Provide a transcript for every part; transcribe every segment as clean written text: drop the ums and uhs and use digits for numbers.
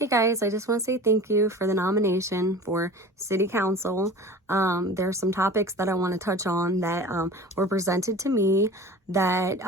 Hey guys, I just want to say thank you for the nomination for City Council. There are some topics that I want to touch on that were presented to me that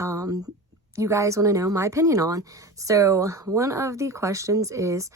you guys want to know my opinion on. So one of the questions is,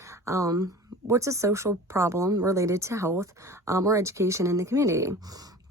what's a social problem related to health or education in the community?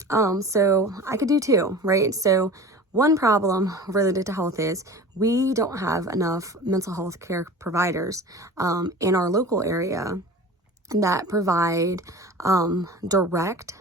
So I could do two, right? So one problem related to health is we don't have enough mental health care providers in our local area that provide direct,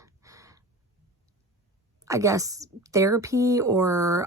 I guess, therapy or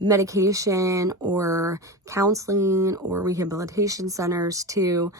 medication or counseling or rehabilitation centers to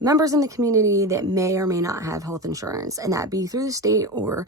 members in the community that may or may not have health insurance, and that be through the state or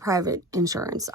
private insurance.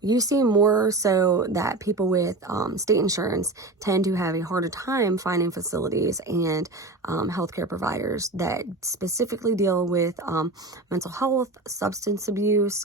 You see more so that people with state insurance tend to have a harder time finding facilities and healthcare providers that specifically deal with mental health, substance abuse,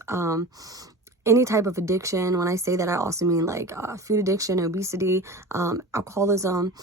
any type of addiction. When I say that, I also mean like food addiction, obesity, alcoholism.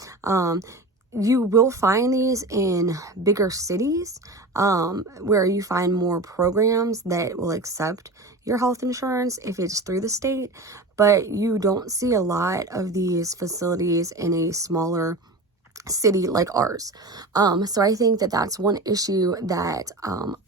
You will find these in bigger cities where you find more programs that will accept your health insurance if it's through the state, but you don't see a lot of these facilities in a smaller city like ours. So I think that that's one issue that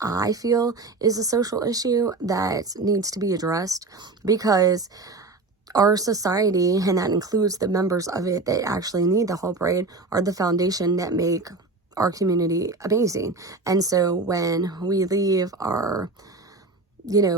I feel is a social issue that needs to be addressed, because our society, and that includes the members of it that actually need the help, right, are the foundation that make our community amazing. And so when we leave our,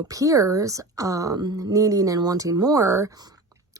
peers needing and wanting more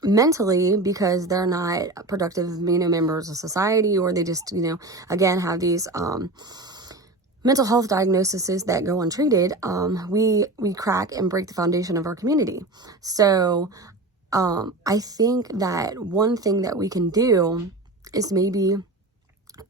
mentally because they're not productive, members of society, or they just, again, have these mental health diagnoses that go untreated, we crack and break the foundation of our community. So I think that one thing that we can do is maybe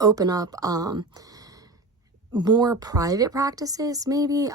open up more private practices, maybe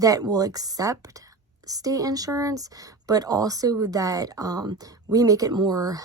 that will accept state insurance, but also that we make it more,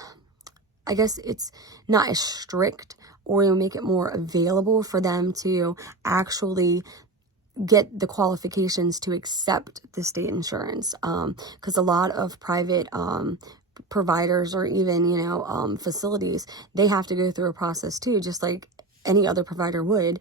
I guess it's not as strict, or we'll make it more available for them to actually get the qualifications to accept the state insurance, because a lot of private providers or even facilities, they have to go through a process too, just like any other provider would,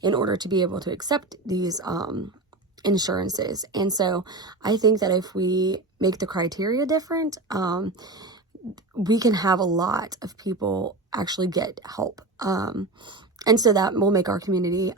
in order to be able to accept these insurances. And so I think that if we make the criteria different, we can have a lot of people actually get help, and so that will make our community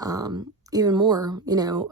even more,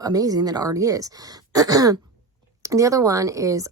amazing than it already is. The other one is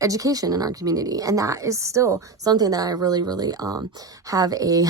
education in our community, and that is still something that I really, really have a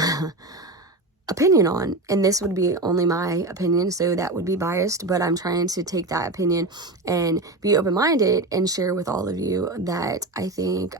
opinion on, and this would be only my opinion, so that would be biased, but I'm trying to take that opinion and be open-minded and share with all of you that I think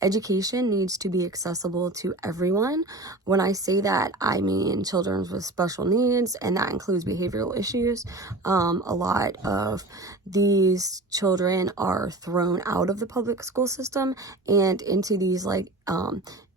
education needs to be accessible to everyone. When I say that, I mean children with special needs, and that includes behavioral issues. A lot of these children are thrown out of the public school system and into these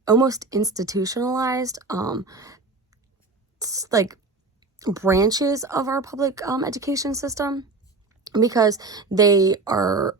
almost institutionalized branches of our public education system, because they are,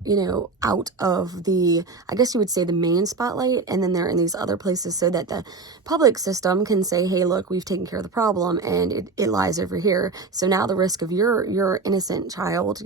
out of the, I guess you would say, the main spotlight, and then they're in these other places so that the public system can say, hey, look, we've taken care of the problem, and it lies over here. So now the risk of your innocent child,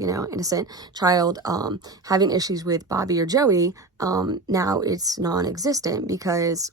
having issues with Bobby or Joey, now it's non-existent because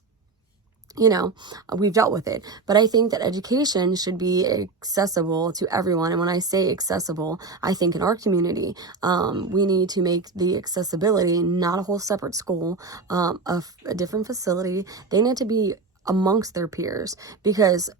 we've dealt with it. But I think that education should be accessible to everyone. And when I say accessible, I think in our community, we need to make the accessibility not a whole separate school, of a different facility. They need to be amongst their peers, because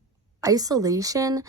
isolation,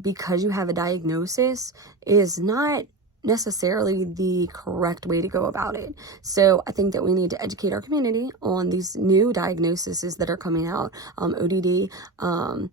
because you have a diagnosis, is not necessarily the correct way to go about it. So I think that we need to educate our community on these new diagnoses that are coming out. ODD, a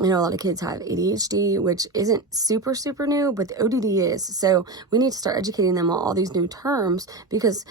lot of kids have ADHD, which isn't super, super new, but the ODD is. So we need to start educating them on all these new terms, because,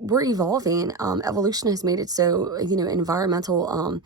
we're evolving. Evolution has made it so, environmental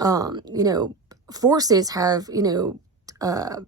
you know, forces have, you know,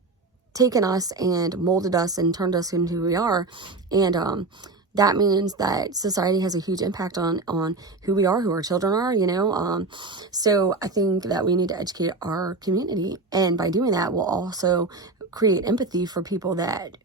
taken us and molded us and turned us into who we are. And that means that society has a huge impact on who we are, who our children are, you know. So I think that we need to educate our community, and by doing that, we'll also create empathy for people that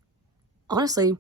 honestly,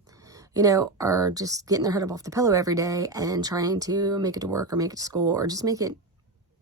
you know, are just getting their head up off the pillow every day and trying to make it to work or make it to school or just make it,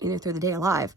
you know, through the day alive.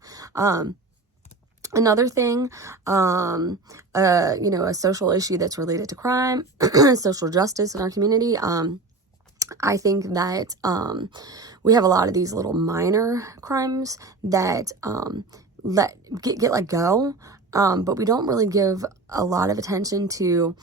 Another thing, you know, a social issue that's related to crime, social justice in our community. I think that we have a lot of these little minor crimes that get let go, but we don't really give a lot of attention to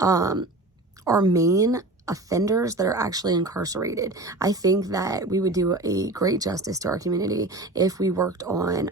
our main offenders that are actually incarcerated. I think that we would do a great justice to our community if we worked on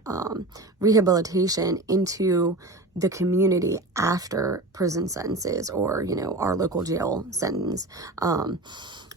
rehabilitation into the community after prison sentences or, you know, our local jail sentence.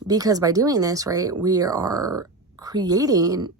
Because by doing this, right, we are creating,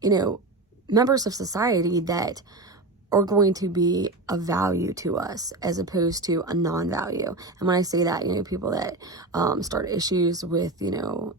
you know, members of society that are going to be of value to us as opposed to a non-value. And when I say that, you know, people that start issues with, you know,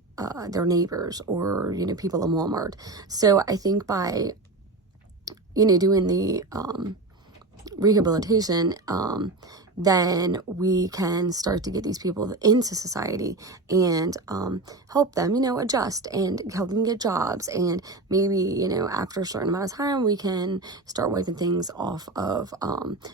their neighbors or, you know, people in Walmart. So I think by, you know, doing the rehabilitation, then we can start to get these people into society and help them, you know, adjust and help them get jobs. And maybe, you know, after a certain amount of time, we can start wiping things off of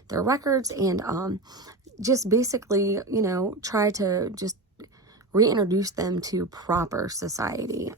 their records and just basically, you know, try to just reintroduce them to proper society.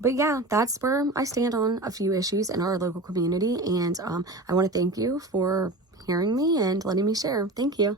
But yeah, that's where I stand on a few issues in our local community. And I want to thank you for hearing me and letting me share. Thank you.